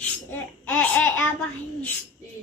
Apa ini?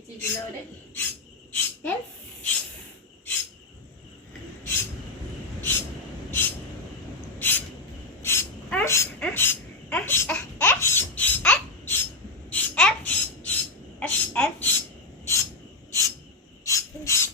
Di laut deh. F.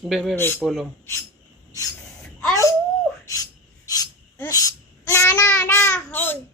Be, Belum. Hold.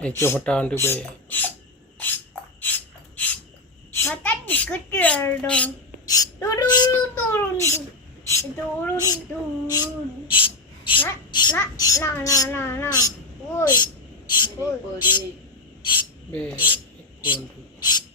Itu hotan tu be. Mata dikejar dong. Turun. Nah. Woi. Boleh. Be ikut tu.